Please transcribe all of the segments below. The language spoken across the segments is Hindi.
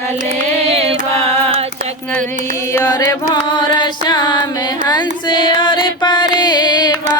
कलेवा चकरी और भौर श्याम हंस और परेवा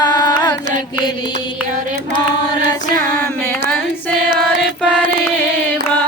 चकरी और भौर श्याम हंस और परेवा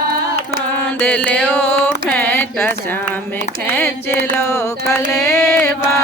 दिले ओ फेंट श्याम खेच लो कलेवा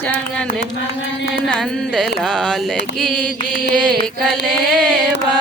चंगन मंगन नंद लाल कीजिए कलेवा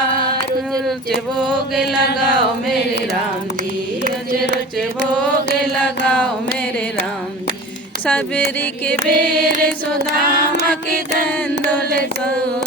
रुच भोग लगाओ मेरे राम जी रुच भोग लगाओ मेरे राम जी सबरी के बेर सुदाम के तंदुल सो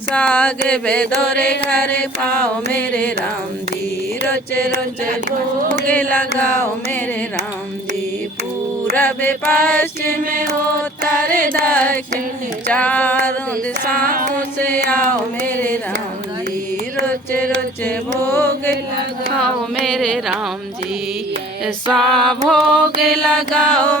साग बेदोरे घर पाओ मेरे राम जी रोच रोच भोग लगाओ मेरे राम जी पूरब पश्चिम उत्तर दक्षिण चारों दिशाओं से आओ मेरे राम जी रोच रोच भोग लगाओ मेरे राम जी सा भोग लगाओ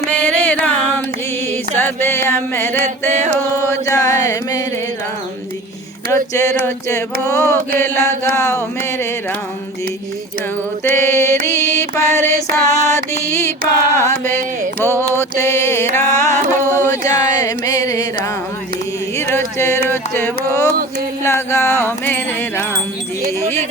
मेरे राम जी सब अमृत हो जाए मेरे राम जी रोच रोच भोग लगाओ मेरे राम जी जो तेरी प्रसादी पावे वो तेरा हो जाए मेरे राम जी रोच रोच भोग लगाओ मेरे राम जी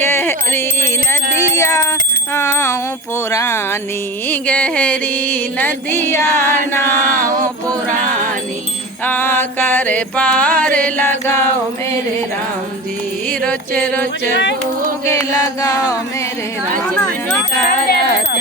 गहरी नदिया नाव पुरानी गहरी नदिया नाव पुरानी आकर पार लगाओ मेरे राम जी रोच रोच भोग लगाओ मेरे राम करत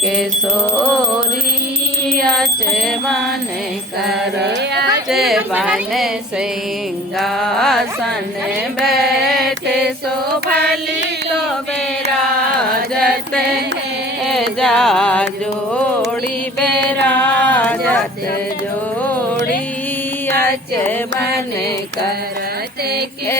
के सोरी अचे बन कर अचे बन सिंहासन बैठे सो भली लो बेराजत है जा जोड़ी बेराजत जोड़ी अचे बन करत के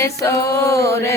सोरी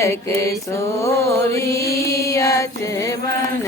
अचे बन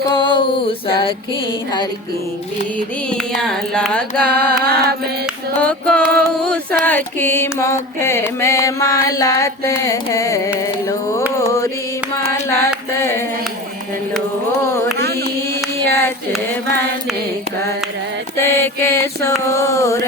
को सखी हर की बीड़ियाँ लगावे तो को सखी मुखे में मालत है लोरी मालत है लोरी अचे बन करत के सोरी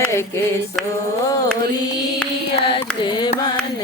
अचे बन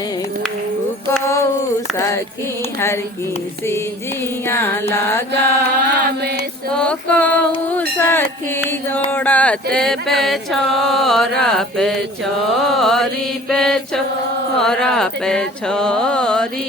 को सखी हर की सीजियाँ लगावे सो को सखी जोड़ाते पे छोरा पे छोरी पे छोरा पे छोरी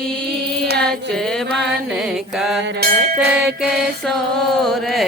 अचे मन करते के सोरी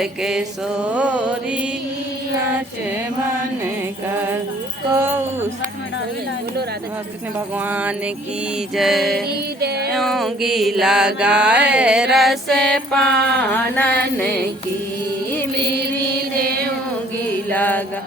अचे मन कर कृष्ण भगवान की जय योगी लगाए रस पानन की मेरी देवगी लगा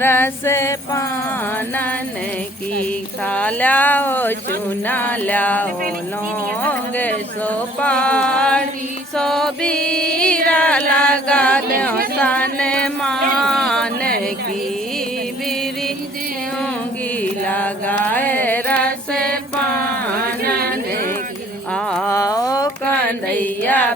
रस पानन की खा लाओ चुना लाओ लौंग सो पाड़ी सो बीरा लगा दो सन मान की बीरी देवगी लगाए रस पानन की आओ कन्हैया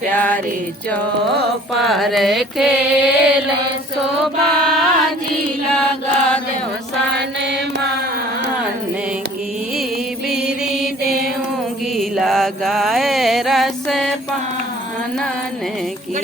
प्यारे चौपर खेल शोभाजी लगा दो सन मान की बीरी देऊंगी लगाए रस पानन की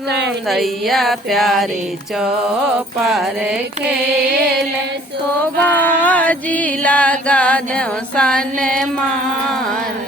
कन्हैया प्यारे चौपर खेल शोभाजी लगा दो सन मान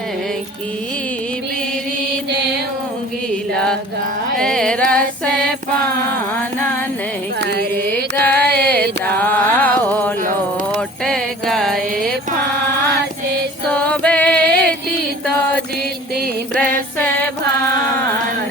की बीरी देऊंगी लगाए रस पानन की गए दाओ लौट गए फांसे सो बेटी तो जीती ब्रस भान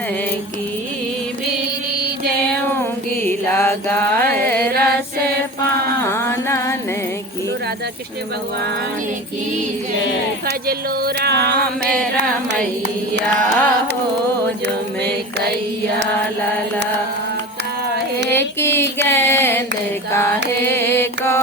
की बीरी देऊंगी लगाए रस पानन की राधा कृष्ण भगवान की जय भजलो राम रमैया हो जो मैं कैया लाला काहे की गेंद काहे को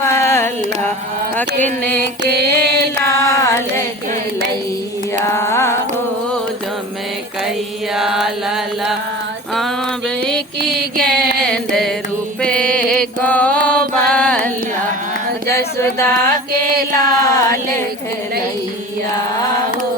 बल्ला अकिने के लाल के लैया हो जो मैं कैया लाला आंबे की गेंद रूपे को बल्ला जसोदा के लाल खेलैया हो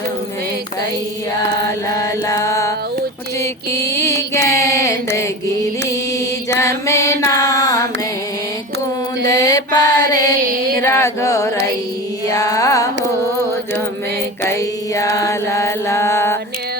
जुमे कैया लाला की गेंद गिरी जमुना में कूदे परे रघोरैया हो जुमे कैया लाला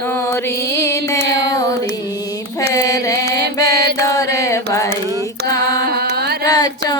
नोरी ने ओरी फेरे बेदोरे भाई कहाँ रचो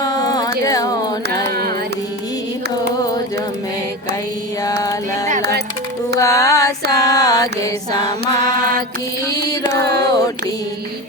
जो नरी हो जुमे कैया लाला हुआ सागे समा की रोटी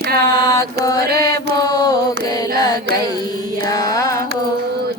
ठाकुर भोग लगैया हो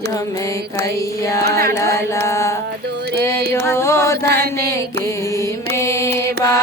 जुमे कैया लाला यो धन के मेवा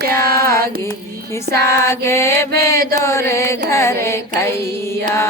त्यागी सागे बेदोरे घर कैया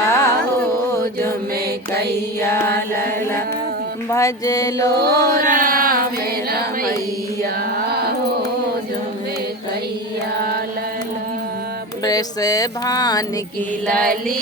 हो जुमे कैया लाला भजलो राम रमैया हो जुमे कैया लाला ब्रस भान की लाली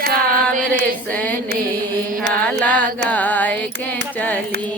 सावरे स्नेहा लगाए के चली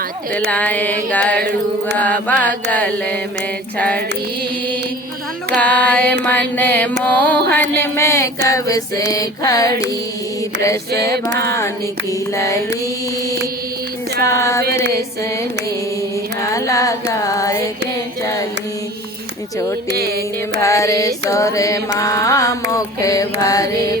लाए गड़ुआ बगल में छड़ी काय मन मोहन में कब से खड़ी ब्रस भान की लली सावरे स्नेहा लगाए के चली छोटी भरे सोरे माँ मुखे भरे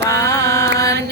पान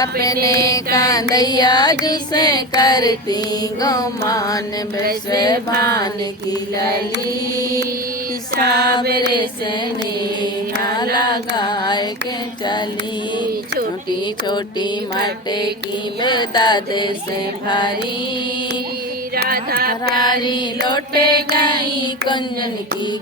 अपने कंदैया जिसे करती गोमान ब्रस भान की लली सावरे स्नेहा लगाए के चली छोटी छोटी मटे की दादे से भरी राधा प्यारी लौटे गई कुंजन की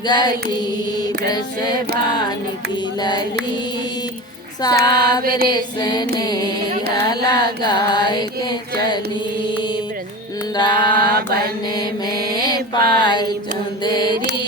गली ब्रस भान की लली सावरे स्नेहा लगाए के चली वृंदावन में पाई चुंदरी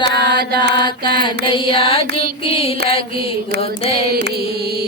राधा कन्हैया जी की लगी गोदरी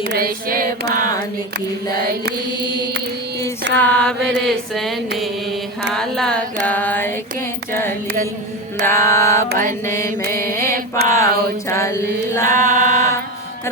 ब्रस भान की लली सावरे स्नेहा लगाए के चली वृंदावन में पाओ छल्ला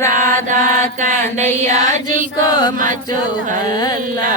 राधा कन्हैया जी को मचो हल्ला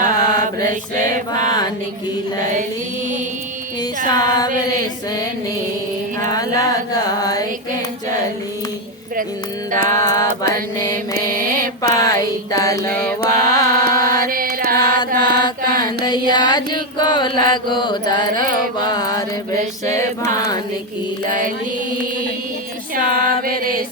ब्रस भान की लली सावरे स्नेहा लगाए के चली वृंदावन में पाई तलवार राधा कन्हैया जी को लगो दरबार ब्रस भान की लली सावरे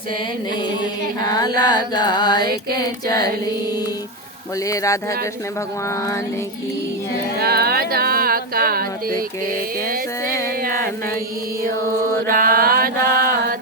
स्नेहा लगाए के चली बोलिए राधा कृष्ण भगवान की जय राधा कार्तिक कैसे नैयो राधा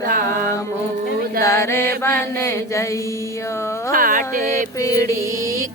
दामोदर बन जइयो खाटे पीड़ी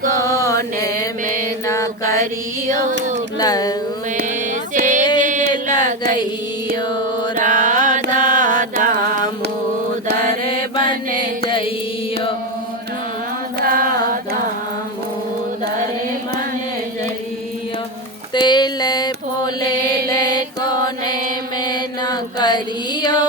कोने में न करियो लव में से लगइयो राधा दामोदर बन जइयो तेल फूले ले कोने में न करियो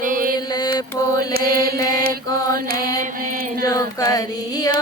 तेल फूले ले कोने में जो करियो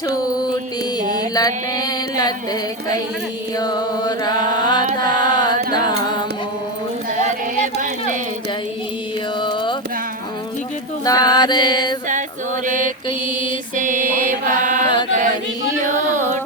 छूटी लटे लट कहियो राधा दामोदर बने जइयो दारे ससुर की सेवा करियो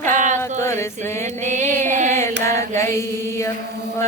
ठाकुर से नेह लगइयो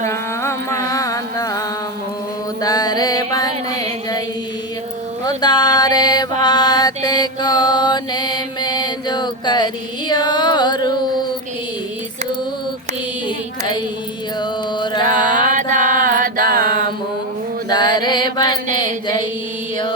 रामा दामोदर बने जइयो दारे भात कोने में जो करियो रूखी सूखी खइयो राधा दामोदर बने जइयो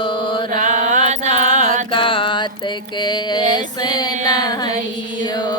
राधा कात के ऐसे नहइयो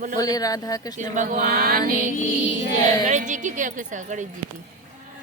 बोले राधा कृष्ण भगवान की जय। गणेश जी की क्या गणेश जी की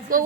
तो